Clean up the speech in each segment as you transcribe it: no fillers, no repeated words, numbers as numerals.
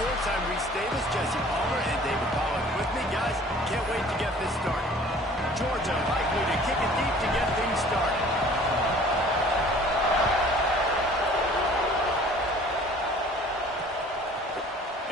Sports. I'm Reese Davis, Jesse Palmer, and David Pollack with me. Guys, can't wait to get this started. Georgia likely to kick it deep to get things started.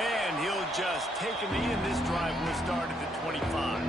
And he'll just take a knee, and this drive will start at the 25.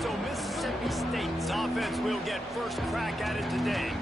So Mississippi State's offense will get first crack at it today.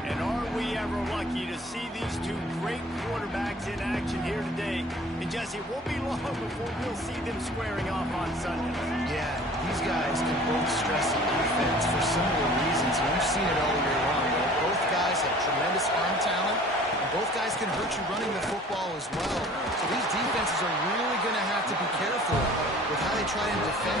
And are we ever lucky to see these two great quarterbacks in action here today? And Jesse, it won't be long before we'll see them squaring off on Sunday. Yeah, these guys can both stress the defense for similar reasons. And we've seen it all year long. Both guys have tremendous arm talent. And both guys can hurt you running the football as well. So these defenses are really going to have to be careful with how they try and defend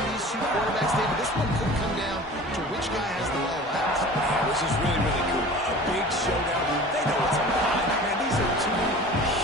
these two quarterbacks. David, this one could come down to which guy has the ball last. This is really, really cool. A big showdown. They know what's on the line. Man, these are two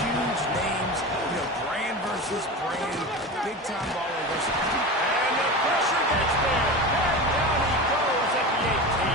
huge names. You know, brand versus brand. Big-time baller versus... And the pressure gets there. And down he goes at the 18.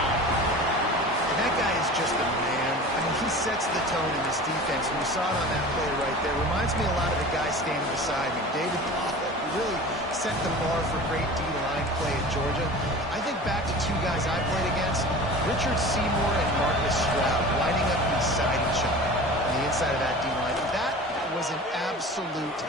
And that guy is just a man. I mean, he sets the tone in this defense. And we saw it on that play right there. Reminds me a lot of the guy standing beside me, David Pollack, who really set the bar for great D-line play at Georgia. I think back to two guys I played against, Richard Seymour and Marcus Stroud, lining up beside each other on the inside of that D-line. That was an absolute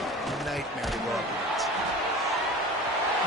nightmare to go up against.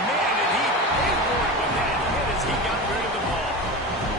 Man, did he pay for it with that hit as he got rid of the ball.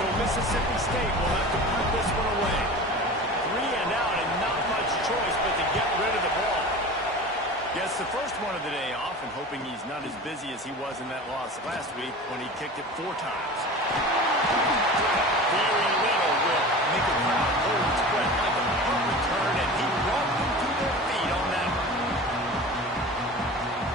So Mississippi State will have to put this one away. 3 and out and not much choice but to get rid of the ball. Yes, the first one of the day off, and hoping he's not as busy as he was in that loss last week when he kicked it 4 times. Very little will make a crowd hold its breath like a punt return, and he brought them to their feet on that one.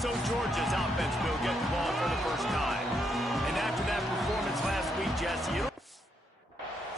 So Georgia's offense will get the ball for the first time. And after that performance last week, Jesse, you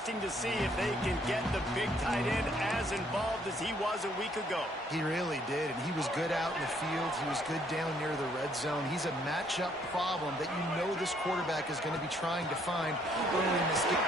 seem to see if they can get the big tight end as involved as he was a week ago. He really did, and he was good out in the field. He was good down near the red zone. He's a matchup problem that you know this quarterback is going to be trying to find early in this game.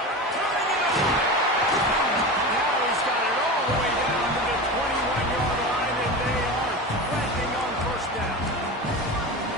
Now he's got it all the way down to the 21-yard line, and they are threatening on first down.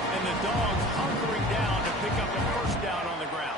And the Dogs hunkering down to pick up a first down on the ground.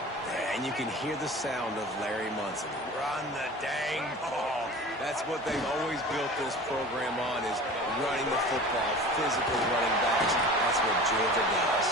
And you can hear the sound of Larry Munson. Run the dang ball. That's what they've always built this program on, is running the football, physical running backs. That's what Georgia does.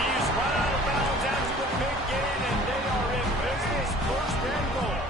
He's run out of bounds after the big gain, and they are in business, first and goal.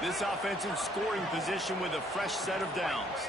This offensive scoring position with a fresh set of downs.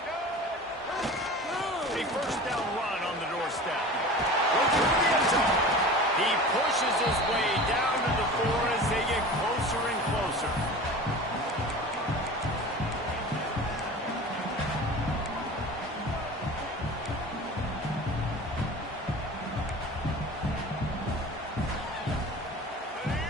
A first down run on the doorstep. Looking for the end zone. He pushes his way down to the 4 as they get closer and closer.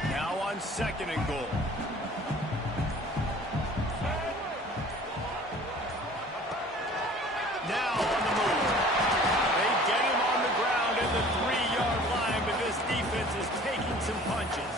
Now on second and goal. Now on the move. They get him on the ground at the 3-yard line, but this defense is taking some punches.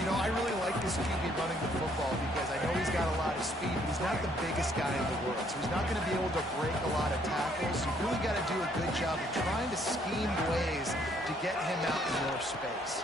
You know, I really like this QB running the football because I know he's got a lot of speed. He's not the biggest guy in the world, so he's not going to be able to break a lot of tackles. You've really got to do a good job of trying to scheme ways to get him out in more space.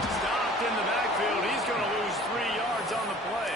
Stopped in the backfield. He's going to lose 3 yards on the play.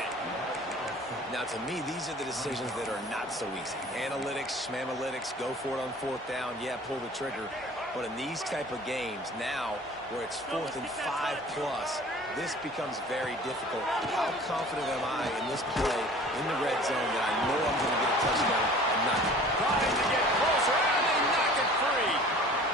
Now, to me, these are the decisions that are not so easy. Analytics, schmamalytics, go for it on 4th down, yeah, pull the trigger. But in these type of games now, where it's 4th and 5+, this becomes very difficult. How confident am I in this play in the red zone that I know I'm going to get a touchdown and not Trying to get closer, and they knock it free.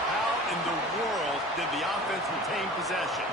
How in the world did the offense retain possession?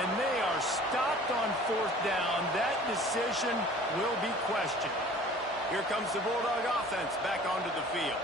And they are stopped on 4th down. That decision will be questioned. Here comes the Bulldog offense back onto the field.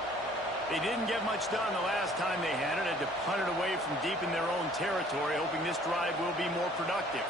They didn't get much done the last time they had it. Had to punt it away from deep in their own territory, hoping this drive will be more productive.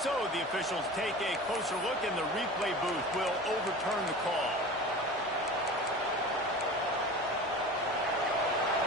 So the officials take a closer look, and the replay booth will overturn the call.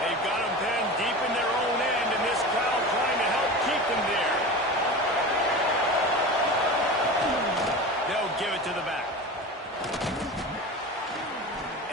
They've got them pinned deep in their own end, and this crowd trying to help keep them there. They'll give it to the back.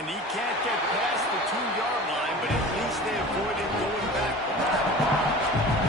And he can't get past the 2-yard line, but at least they avoided going back.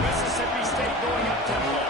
Mississippi State going up tempo.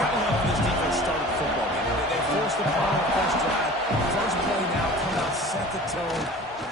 Gotta love how this defense started the football game. They forced the ball on the first drive. First play now, come out, set the tone.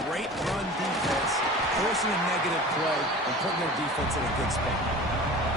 Great run defense, forcing a negative play and putting their defense in a good spot.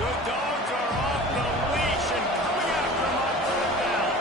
The Dogs are off the leash and coming after him on third down.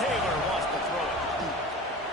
Taylor wants to throw it.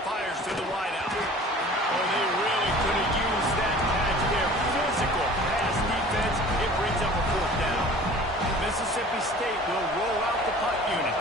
Fires to the wideout. Oh, they really could have used that catch there. Physical pass defense. It brings up a fourth down. Mississippi State will roll out the punt unit.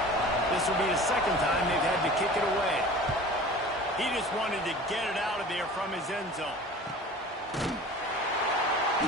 This will be the second time they've had to kick it away. He just wanted to get it out of there from his end zone.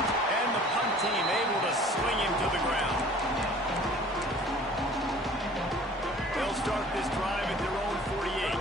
And the punt team able to swing him to the ground. They'll start this drive at their own 48.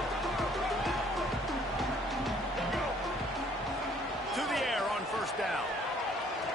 To the air on first down.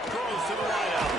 Throws to the wideout.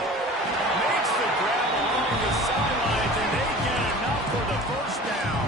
Makes the grab along the sidelines, and they get enough for the first down.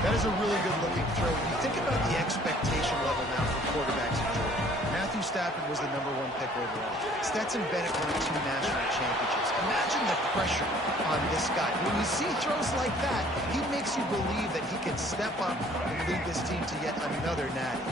That is a really good-looking throw. You think about the expectation level now for quarterbacks in Georgia. Matthew Stafford was the #1 pick overall. Stetson Bennett won 2 national championships. Imagine the pressure on this guy. When you see throws like that, he makes you believe that he can step up and lead this team to yet another natty.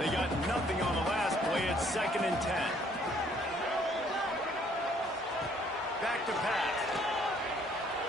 They got nothing on the last play. It's 2nd and 10. Back to pass.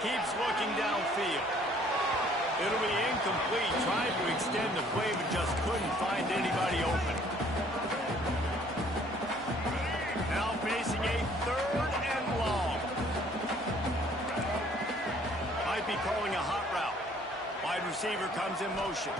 Keeps looking downfield. It'll be incomplete. Tried to extend the play, but just couldn't find anybody open. Now facing a 3rd and long. Might be calling a hot route. Wide receiver comes in motion.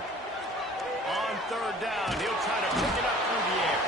On 3rd down, he'll try to pick it up through the air.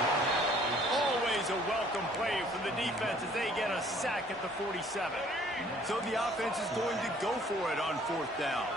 Always a welcome play for the defense as they get a sack at the 47. So the offense is going to go for it on 4th down.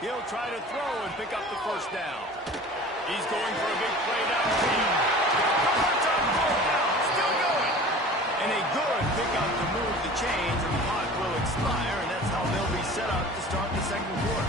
He'll try to throw and pick up the first down. He's going for a big play downfield. On 4th down, still going. And a good pickup to move the chains, and the clock will expire, and that's how they'll be set up to start the 2nd quarter.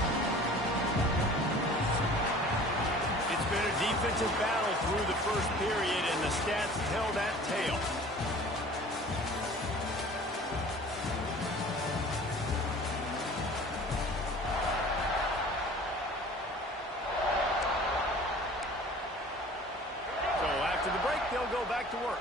It's been a defensive battle through the first period, and the stats tell that tale. Go back to work.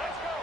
Let's go.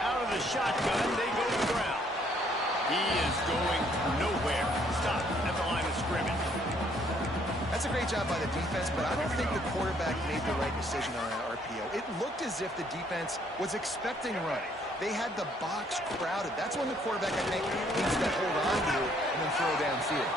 Out of the shotgun, they go to the ground. He is going nowhere. Stop at the line of scrimmage. That's a great job by the defense, but I don't think the quarterback made the right decision on that RPO. It looked as if the defense was expecting run. They had the box crowded. That's when the quarterback, I think, needs to hold on to it and then throw downfield.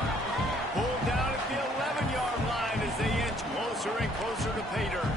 Pulled down at the 11-yard line as they inch closer and closer to pay dirt.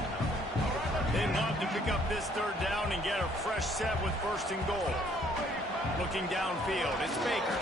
They'd love to pick up this 3rd down and get a fresh set with 1st and goal. Looking downfield, it's Baker.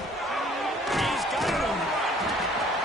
He's got it in front.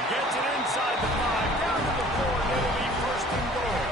Gets it inside the 5, down to the 4, and it'll be 1st and goal.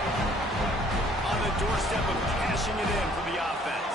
On the doorstep of cashing it in for the offense.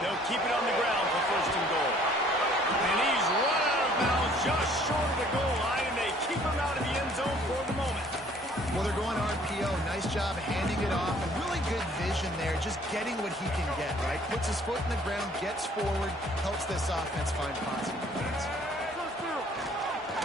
They'll keep it on the ground for 1st and goal. And he's run out of bounds just short of the goal line, and they keep him out of the end zone for the moment. Well, they're going RPO. Nice job handing it off, and really good vision there, just getting what he can get, right? Puts his foot in the ground, gets forward, helps this offense find positive points.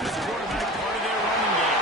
This quarterback part of their running game.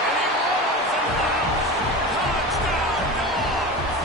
And he rolls and laps. Touchdown, Dogs!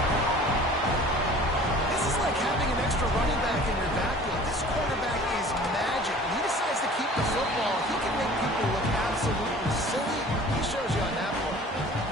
This is like having an extra running back in your backfield. This quarterback is magic. When he decides to keep the football, he can make people look absolutely silly. He shows you on that play.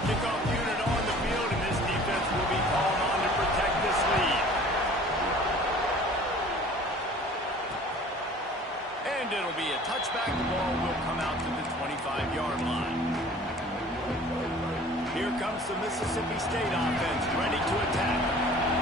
Kickoff unit on the field, and this defense will be called on to protect this lead. And it'll be a comes the Mississippi State offense ready to attack.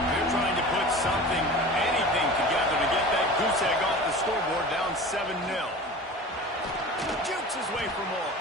They're trying to put something, anything together to get that goose egg off the scoreboard down 7-0. Jukes his way for more.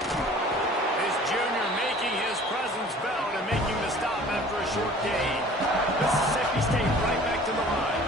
His junior making his presence felt and making the stop after a short gain. Mississippi State right back to the line.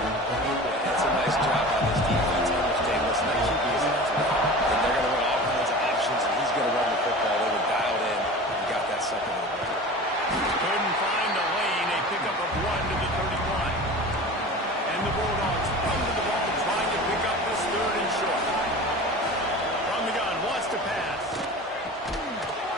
That's a nice job on this defense. Understand, listen, that QB is and they're going to run all kinds of options, and he's going to run the football. They were dialed in and got that sucker to the ground. Couldn't find the lane. A pickup of 1 to the 31. And the Bulldogs run to the ball, trying to pick up this 3rd and short. From the gun, wants to pass.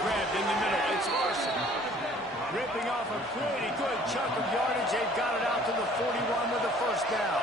Grabbed in the middle. It's Larson. Ripping off a pretty good chunk of yardage. They've got it out to the 41 with a first down.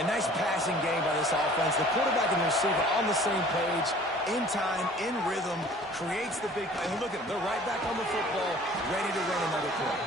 A nice passing game by this offense. The quarterback and the receiver on the same page, in time, in rhythm, creates the big play. And look at them. They're right back on the football, ready to run another play.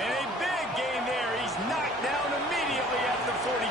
And a big gain there. He's knocked down immediately at the 45.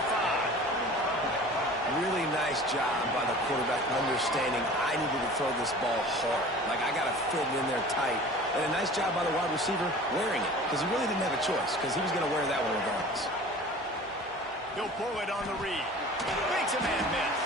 Really nice job by the quarterback understanding I needed to throw this ball hard. Like, I got to fit it in there tight. And a nice job by the wide receiver wearing it, because he really didn't have a choice, because he was going to wear that one regardless. He'll pull it on the read. Makes a man miss.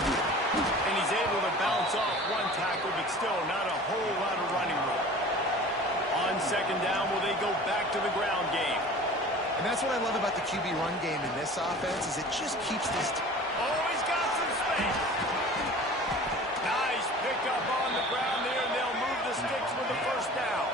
And he's able to bounce off one tackle, but still not a whole lot of running room. On 2nd down, will they go back to the ground game? And that's what I love about the QB run game in this offense, is it just keeps this... Oh, he's got some space. Nice pickup on the ground there, and they'll move the sticks with the first down.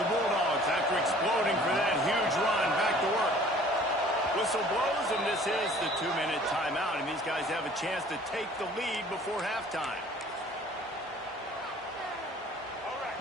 The Bulldogs, after exploding for that huge run, back to work. Whistle blows, and this is the 2-minute timeout, and these guys have a chance to take the lead before halftime.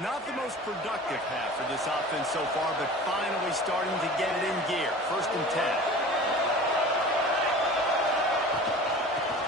Not the most productive half for this offense so far, but finally starting to get it in gear. 1st and 10.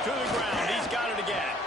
To the ground, he's got it again.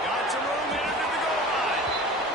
Got some room into the goal line.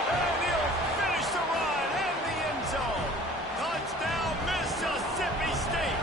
And he'll finish the run in the end zone. Touchdown, Mississippi State.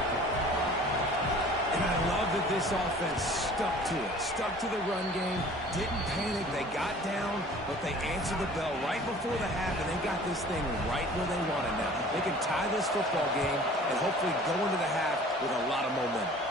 And I love that this offense stuck to it. Stuck to the run game. Didn't panic. They got down, but they answered the bell right before the half, and they got this thing right where they want it now. They can tie this football game and hopefully go into the half with a lot of momentum.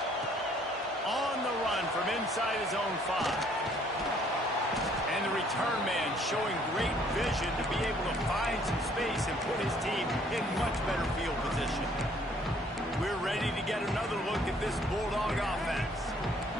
On the run from inside his own 5. And the return man showing great vision to be able to find some space and put his team in much better field position. We're ready to get another look at this Bulldog offense.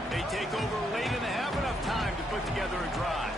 They take over late in the half, enough time to put together a drive.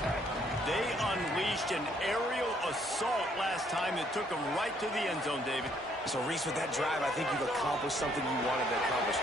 They unleashed an aerial assault last time that took them right to the end zone, David. So, Reese, with that drive, I think you've accomplished something you wanted to accomplish.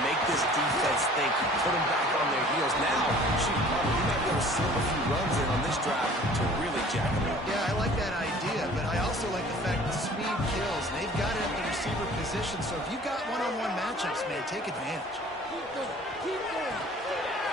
Make this defense think. Put them back on their heels. Now, shoot, probably you might be able to slip a few runs in on this drive to really jack them up. Yeah, I like that idea, but I also like the fact that speed kills, and they've got it at the receiver position, so if you've got one-on-one matchups, man, take advantage.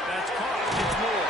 That's caught. It's more.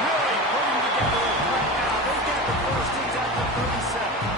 Really putting together a threat now. They get the first. It's at the 37.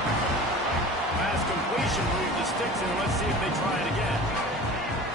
Pass completion, move the sticks, and let's see if they try it again.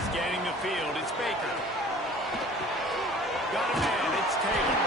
Scanning the field, it's Baker. Got a man, it's Taylor.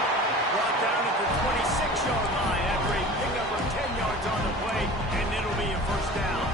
Brought down at the 26-yard line after a pickup of 10 yards on the play, and it'll be a first down.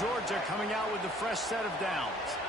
Georgia coming out with the fresh set of downs.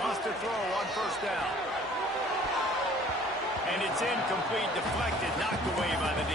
Lost a throw on first down. And it's incomplete, deflected, knocked away by the D.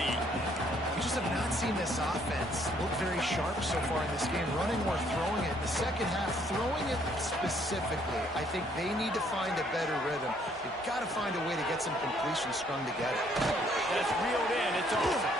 We just have not seen this offense look very sharp so far in this game, running or throwing it. In the second half, throwing it specifically, I think they need to find a better rhythm. They've got to find a way to get some completion strung together. That's reeled in. It's awesome.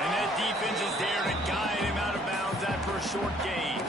And that defense is there to guide him out of bounds after a short gain.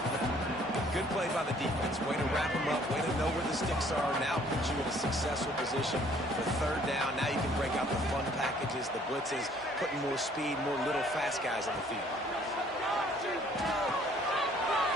Good play by the defense. Way to wrap them up. Way to know where the sticks are. Now puts you in a successful position for 3rd down. Now you can break out the fun packages, the blitzes, putting more speed, more little fast guys on the field.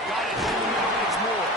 Got it. In the middle. It's more.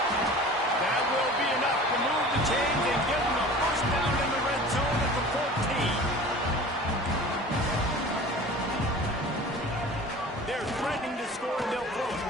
That will be enough to move the chains and give them a first down in the red zone at the 14. They're threatening to score, and they'll throw it.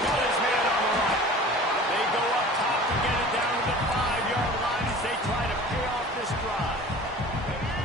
Got his man on the run. They go up top to get it down to the 5-yard line as they try to pay off this drive.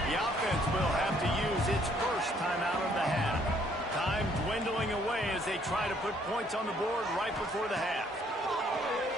The offense will have to use its first timeout of the half. they try to put points on the board right before the half.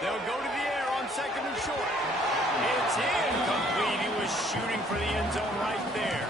They'll go to the air on second and short. It's incomplete. He was shooting for the end zone right there.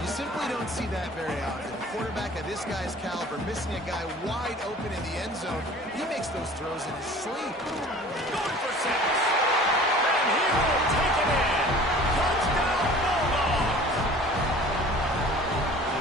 You simply don't see that very often. A quarterback of this guy's caliber missing a guy wide open in the end zone. He makes those throws in his sleep. Going for 6. And he will take it in. Touchdown, Bulldogs.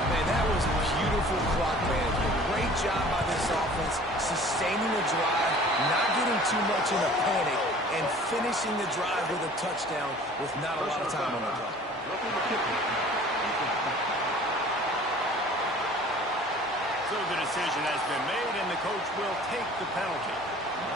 Man, that was beautiful clock management. Great job by this offense, sustaining the drive, not getting too much in a panic, and finishing the drive with a touchdown with not a lot of time on the clock. So the decision has been made, and the coach will take the penalty.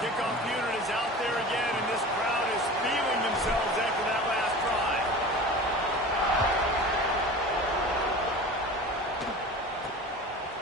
Kickoff unit is out there again, and this crowd is feeling themselves after that last drive.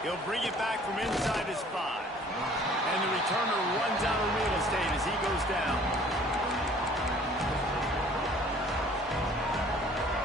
He'll bring it back from inside his 5. And the returner runs out of real estate as he goes down.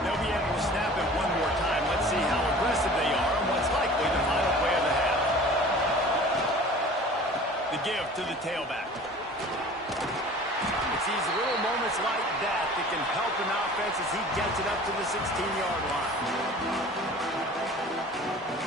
They'll be able to snap it one more time. Let's see how aggressive they are and what's likely the final play of the half. The give to the tailback. It's these little moments like that that can help an offense as he gets it up to the 16-yard line.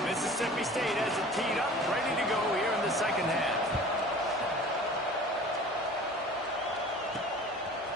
Mississippi State has it teed up, ready to go here in the second half.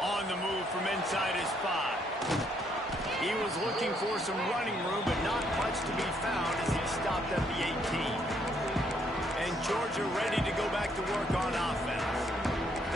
On the move from inside his 5. He was looking for some running room, but not much to be found as he stopped at the 18. And Georgia ready to go back to work on offense.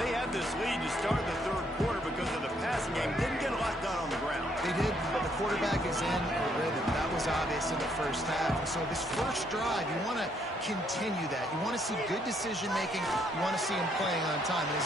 They had this lead to start the third quarter because of the passing game. Didn't get a lot done on the ground. They did, but the quarterback is in a rhythm. That was obvious in the first half. And so this first drive, you want to continue that. You want to see good decision-making. You want to see him playing on time. And And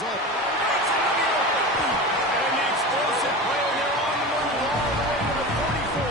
the explosive play, and they're on the move all the way to the 44.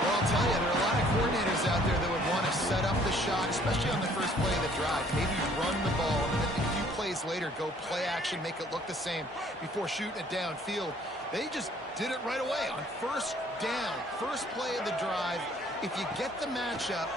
Well, I'll tell you, there are a lot of coordinators out there that would want to set up the shot, especially on the first play of the drive. Maybe run the ball, and then a few plays later, go play action, make it look the same before shooting it downfield. They just did it right away on first down, first play of the drive. If you get the matchup,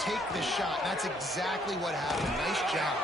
take the shot. That's exactly what happened. Nice job.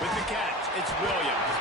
With the catch, it's Williams.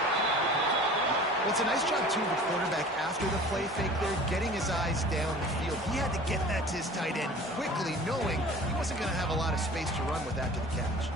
Well, it's a nice job, too, of the quarterback after the play fake there, getting his eyes down the field. He had to get that to his tight end quickly, knowing he wasn't going to have a lot of space to run with after the catch.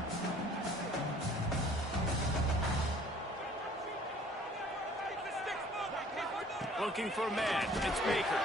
Looking for a man. It's Baker.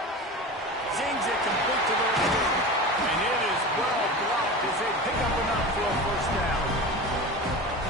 Zings it complete to the right. And it is well blocked as they pick up enough for a first down.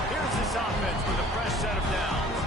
Here's this offense with a fresh set of downs.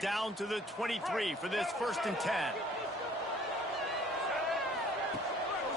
Down to the 23 for this 1st and 10.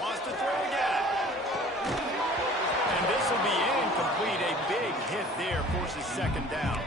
Wants to throw again. And this will be incomplete. A big hit there forces 2nd down.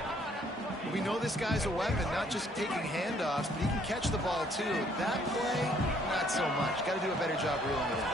We know this guy's a weapon, not just taking handoffs, but he can catch the ball, too. That play, not so much. Got to do a better job reeling it in.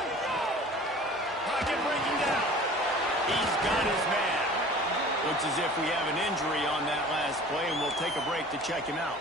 Pocket breaking down. He's got his man. Looks as if we have an injury on that last play, and we'll take a break to check him out.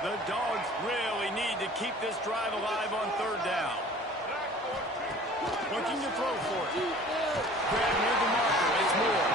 The Dogs really need to keep this drive alive on 3rd down. Looking to throw for it. Grab near the marker. It's Moore.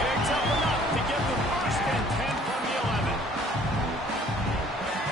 Picks up enough to get the 1st and 10 from the 11.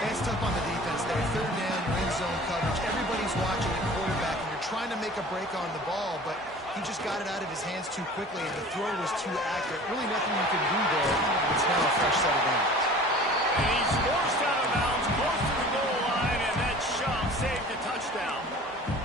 It's tough on the defense there. 3rd down, you're in zone coverage. Everybody's watching the quarterback, and you're trying to make a break on the ball, but he just got it out of his hands too quickly, and the throw was too accurate. Really nothing you can do there. It's now a fresh set of downs. And he's forced out of bounds close to the goal line, and that shove saved a touchdown.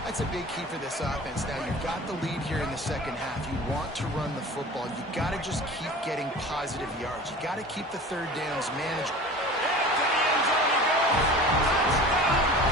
That's a big key for this offense. Now, you've got the lead here in the second half. You want to run the football. You got to just keep getting positive yards. You got to keep the 3rd downs manageable. And to the end zone he goes.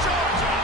Touchdown, Georgia.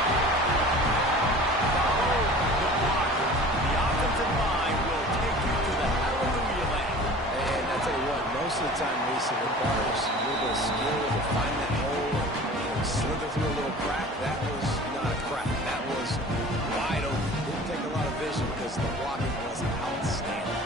Follow the blocker. The offensive line will take you to the hallelujah land. And I tell you what, most of the time, Lisa, requires a little bit of skill to find that hole and slither through a little crack. That was not a crack. That was wide open. Didn't take a lot of vision because the blocking was outstanding.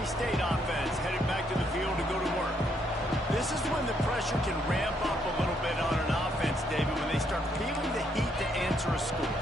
Mississippi State offense headed back to the field to go to work. This is when the pressure can ramp up a little bit on an offense, David, when they start feeling the heat to answer a score.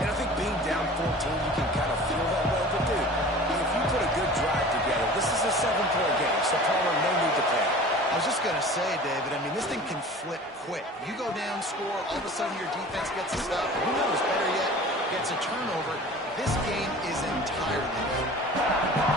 And I think being down 14, you can kind of feel that way. But, dude, if you put a good drive together, this is a 7-point game, so Palmer, no need to panic. I was just going to say, David, I mean, this thing can flip quick. You go down, score, all of a sudden your defense gets a stop. Who knows, better yet, gets a turnover. This game is entirely different.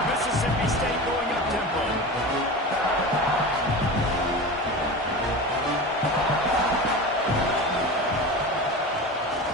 Mississippi State going up tempo.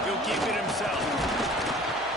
He'll keep it himself.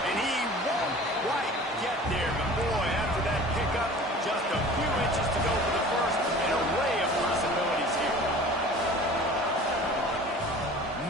And he won't quite get there. But boy, after that pickup, just a few inches to go for the first. An array of possibilities here.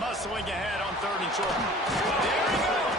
Muscling ahead on 3rd and short. There he goes.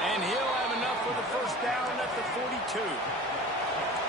And he'll have enough for the first down at the 42.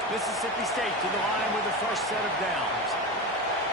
Mississippi State to the line with a fresh set of downs.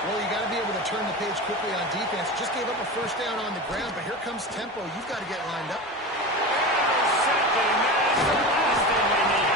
Well, you got to be able to turn the page quickly on defense. Just gave up a first down on the ground, but here comes tempo. You've got to get lined up. Intercepted, and that is the last thing they need.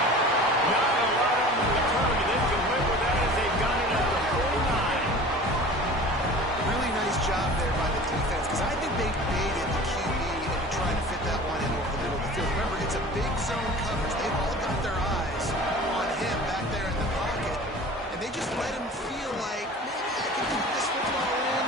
Not a lot on the return. They can live with that as they've got it at the 49. Really nice job there by the defense, because I think they baited the QB into trying to fit that one in over the middle of the field. Remember, it's a big zone coverage. They've all got their eyes on him back there in the pocket, and they just let him feel like, maybe I can keep this football in.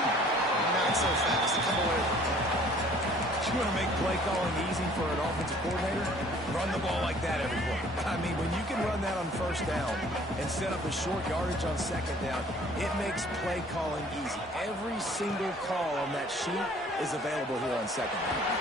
Not so fast. Come away from it. You want to make play calling easy for an offensive coordinator? Run the ball like that every play. I mean, when you can run that on first down and set up a short yardage on 2nd down, it makes play calling easy. Every single call on that sheet is available here on 2nd down.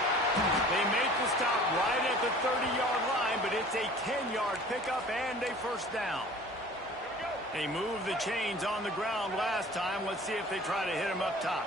They make the stop right at the 30-yard line, but it's a 10-yard pickup and a first down. They moved the chains on the ground last time. Let's see if they try to hit him up top.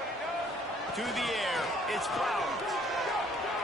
To the air, it's Flowers.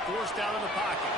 Forced out of the pocket.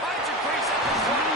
Finds a crease at the front.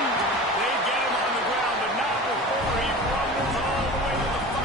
They get him on the ground, but not before he rumbles all the way to the 5.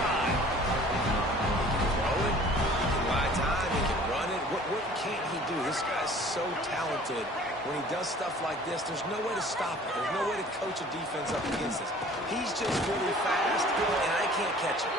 Throw it. He can buy time. He can run it. What can't he do? This guy's so talented. When he does stuff like this, there's no way to stop it. There's no way to coach a defense up against this. He's just really fast, and I can't catch him.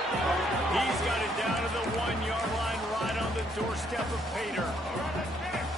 He's got it down to the 1-yard line right on the doorstep of Pater.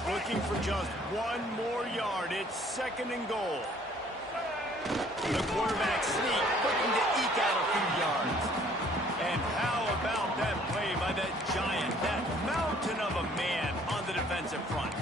Looking for just one more yard. It's 2nd and goal. The quarterback sneak, looking to eke out a few yards. And how about that play by that giant, that mountain of a man on the defensive front?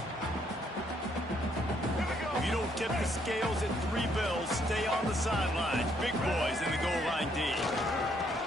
If you don't tip the scales at 3 bills, stay on the sidelines. Big boys in the goal line D.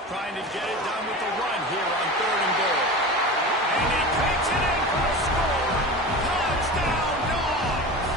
Trying to get it done with the run here on 3rd and goal. And he takes it in for a score. Touchdown, Dogs!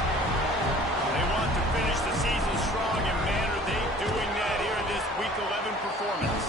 They want to finish the season strong, and man, are they doing that here in this Week 11 performance.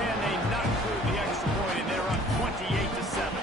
And they knock through the extra point, and they're up 28-7.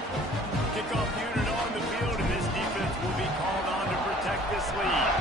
Kickoff unit on the field, and this defense will be called on to protect this lead.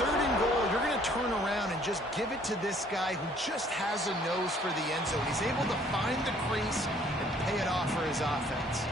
3rd and goal, you're going to turn around and just give it to this guy who just has a nose for the end zone. He's able to find the crease and pay it off for his offense.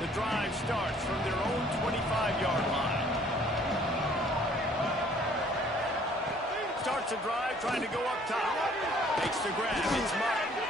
The drive starts from their own 25-yard line. Starts a drive trying to go up top. Makes the grab. It's Martin.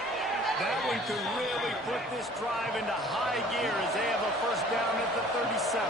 That one could really put this drive into high gear as they have a first down at the 37.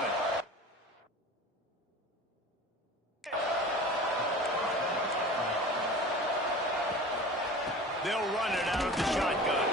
They'll run it out of the shotgun.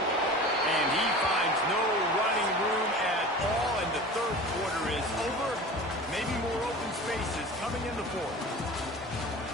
And he finds no running room at all, and the 3rd quarter is over. Maybe more open spaces coming in the 4th.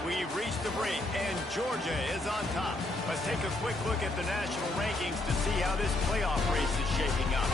We've reached the break, and Georgia is on top. Let's take a quick look at the national rankings to see how this playoff race is shaping up.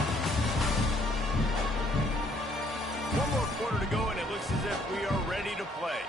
One more quarter to go, and it looks as if we are ready to play.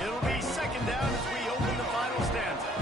It'll be 2nd down as we open the final stanza.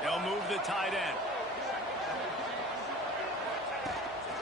They'll move the tight end.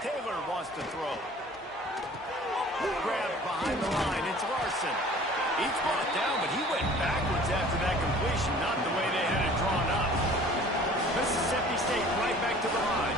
Taylor wants to throw. behind the line. It's Larson. He's brought down, but he went backwards after that completion, not the way they had it drawn up. Mississippi State right back to the line.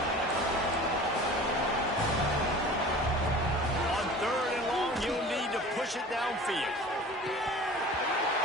On 3rd and long, you'll need to push it downfield.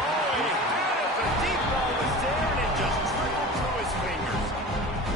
Oh, he had it. The deep ball was there, and it just trickled through his fingers.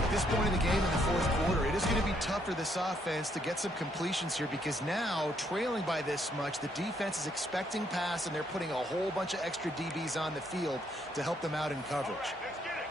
At this point in the game in the 4th quarter, it is going to be tough for this offense to get some completions here because now, trailing by this much, the defense is expecting pass, and they're putting a whole bunch of extra DBs on the field to help them out in coverage.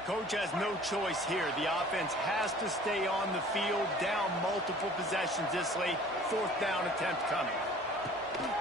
Coach has no choice here. The offense has to stay on the field, down multiple possessions this late. 4th down attempt coming.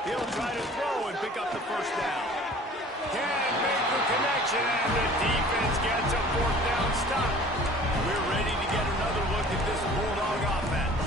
He'll try to throw and pick up the 1st down. Can't make the connection, and the defense gets a 4th down stop. We're ready to get another look at this Bulldog offense.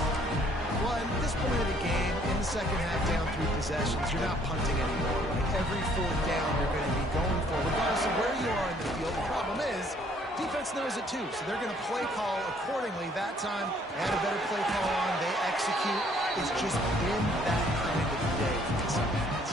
Well, at this point of the game, in the second half, down 3 possessions, you're not punting anymore. Like every 4th down, you're going to be going for, regardless of where you are in the field. The problem is, defense knows it too, so they're going to play call accordingly. That time, they had a better play call on. They execute. It's just been that kind of day for this offense.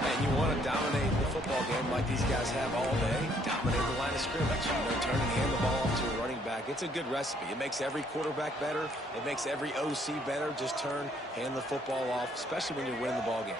And you want to dominate the football game like these guys have all day. Dominate the line of scrimmage. Turn and hand the ball off to a running back. It's a good recipe. It makes every quarterback better. It makes every OC better. Just turn, hand the football off, especially when you're winning the ball game.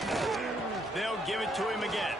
They'll give it to him again.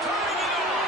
Turning it on.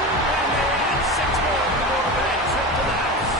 And they add 6 more to that trip to the house.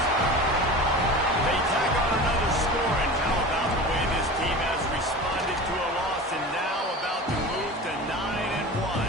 They tack on another score, and how about the way this team has responded to a loss and now about to move to 9-1.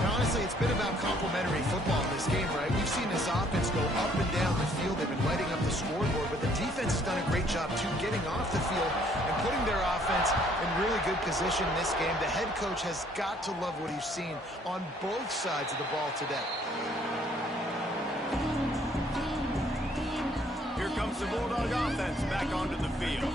Now, honestly, it's been about complementary football in this game, right? We've seen this offense go up and down the field. They've been lighting up the scoreboard, but the defense has done a great job, too, getting off the field and putting their offense in really good position in this game. The head coach has got to love what he's seen on both sides of the ball today. Here comes the Bulldog offense back onto the field.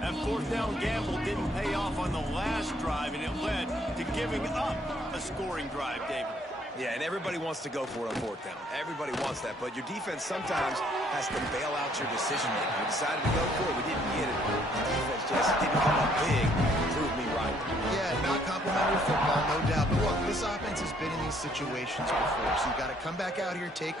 That 4th down gamble didn't pay off on the last drive, and it led to giving up a scoring drive, David. Yeah, and everybody wants to go for it on 4th down. Everybody wants that, but your defense sometimes has to bail out your decision-making. We decided to go for it. We didn't get it. The defense just didn't come up big. Prove me right. Yeah, not complimentary football, no doubt. But look, this offense has been in these situations before, so you got to come back out here, take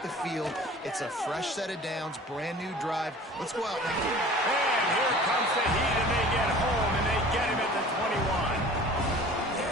the field. It's a fresh set of downs, brand new drive. Let's go out. And here comes the heat, and they get home, and they get him at the 21.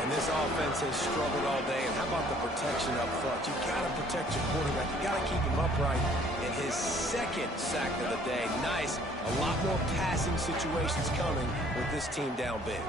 And this offense has struggled all day. And how about the protection up front? You got to protect your quarterback. You got to keep him upright. And his 2nd sack of the day. Nice. A lot more passing situations coming with this team down big.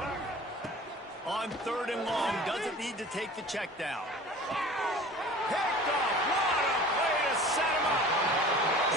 On 3rd and long, doesn't need to take the check down. Picked off. What a play to set him up.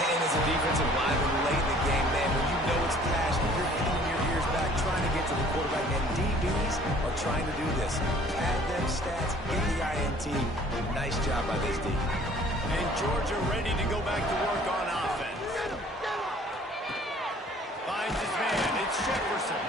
And as a defensive lineman late in the game, man, when you know it's passion, you're pulling your ears back, trying to get to the quarterback, and DBs are trying to do this. Add them stats, get the INT. Nice job by this D. And Georgia ready to go back to work on offense. Finds his man. It's Jefferson.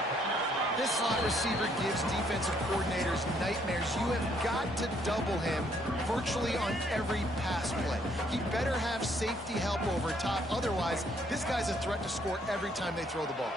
This slot receiver gives defensive coordinators nightmares. You have got to double him virtually on every pass play. He better have safety help over top. Otherwise, this guy's a threat to score every time they throw the ball.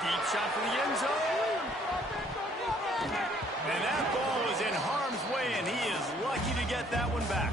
Deep shot for the end zone. And that ball was in harm's way, and he is lucky to get that one back.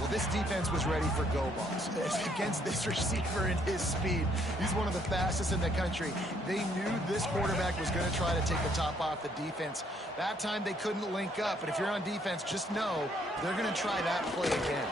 Well, this defense was ready for go balls. Against this receiver and his speed, he's one of the fastest in the country. They knew this quarterback was going to try to take the top off the defense. That time they couldn't link up, but if you're on defense, just know they're going to try that play again.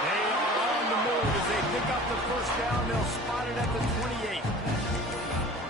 They are on the move as they pick up the 1st down. They'll spot it at the 28.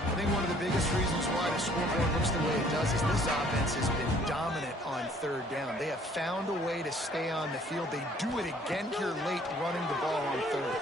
I think one of the biggest reasons why the scoreboard looks the way it does is this offense has been dominant on 3rd down. They have found a way to stay on the field. They do it again here late, running the ball on 3rd.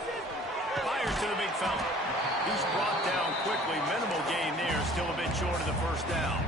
Fire to the big fella. He's brought down quickly. Minimal gain there. Still a bit short of the 1st down.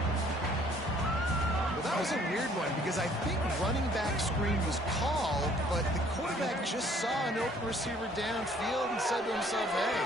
Well, that was a weird one because I think running back screen was called, but the quarterback just saw an open receiver downfield and said to himself, hey,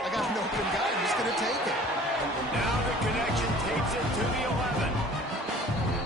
I got an open guy. I'm just going to take it. Now the connection takes it to the 11.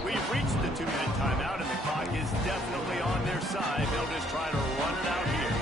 We've reached the 2-minute timeout, and the clock is definitely on their side. They'll just try to run it out here.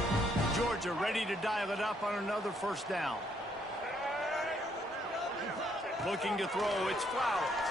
Georgia ready to dial it up on another 1st down. Looking to throw, it's Flowers.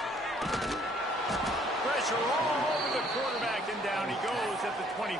Pressure all over the quarterback, and down he goes at the 24.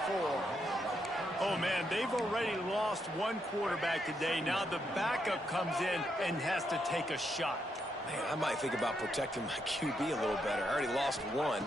Oh, man, they've already lost one quarterback today. Now the backup comes in and has to take a shot. Man, I might think about protecting my QB a little better. I already lost one.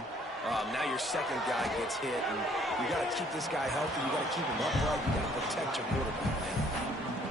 Now your second guy gets hit, and you got to keep this guy healthy. You got to keep him upright. You got to protect your quarterback, man.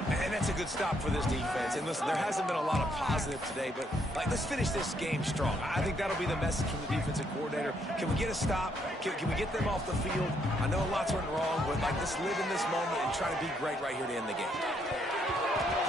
And that's a good stop for this defense. And listen, there hasn't been a lot of positive today, but let's finish this game strong. I think that'll be the message from the defensive coordinator. Can we get a stop? Can we get them off the field? I know lots went wrong, but let's live in this moment and try to be great right here to end the game.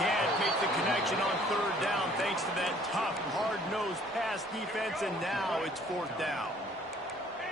Can't make the connection on third down thanks to that tough, hard-nosed pass defense, and now it's fourth down.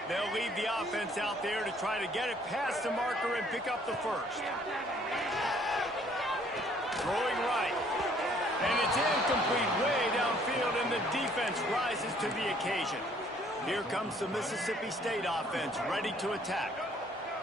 They'll leave the offense out there to try to get it past the marker and pick up the first. Throwing right. And it's incomplete way downfield, and the defense rises to the occasion. Here comes the Mississippi State offense ready to attack.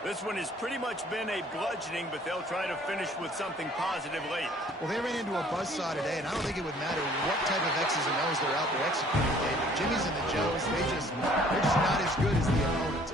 This one has pretty much been a bludgeoning, but they'll try to finish with something positive late. Well, they ran into a buzzsaw today, and I don't think it would matter what type of X's and O's they're out there executing today. But Jimmy's and the Joes, they're just not as good as the opponent.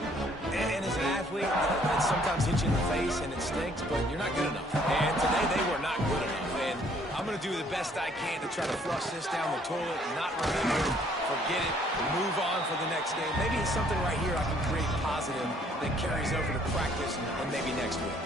And as an athlete, it sometimes hits you in the face and it stinks, but you're not good enough. And today they were not good enough. And I'm going to do the best I can to try to flush this down the toilet and not remember, forget it, move on for the next game. Maybe it's something right here I can create positive that carries over to practice and maybe next week.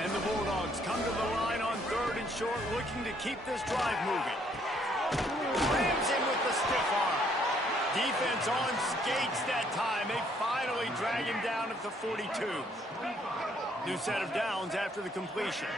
And the Bulldogs come to the line on third and short, looking to keep this drive moving. Rams in with the stiff arm. Defense on skates that time. They finally drag him down at the 42. New set of downs after the completion.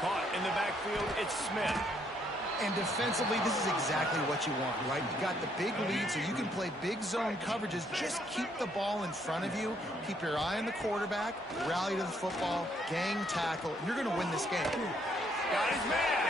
Caught in the backfield, it's Smith. And defensively, this is exactly what you want, right? You got the big lead, so you can play big zone coverages. Just keep the ball in front of you. Keep your eye on the quarterback. Rally to the football. Gang tackle. You're going to win this game. Got his man.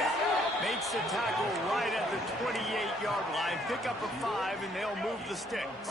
Makes the tackle right at the 28-yard line. Pick up a 5, and they'll move the sticks.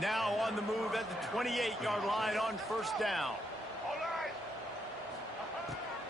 Now on the move at the 28-yard line on first down.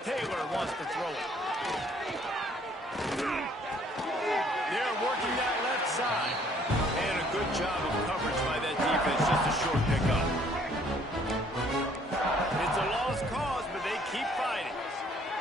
Taylor wants to throw it. They're working that left side. And a good job of coverage by that defense. Just a short pickup. It's a lost cause, but they keep fighting.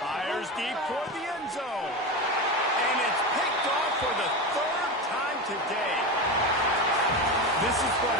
Fires deep toward the end zone. And it's picked off for the third time today. This is what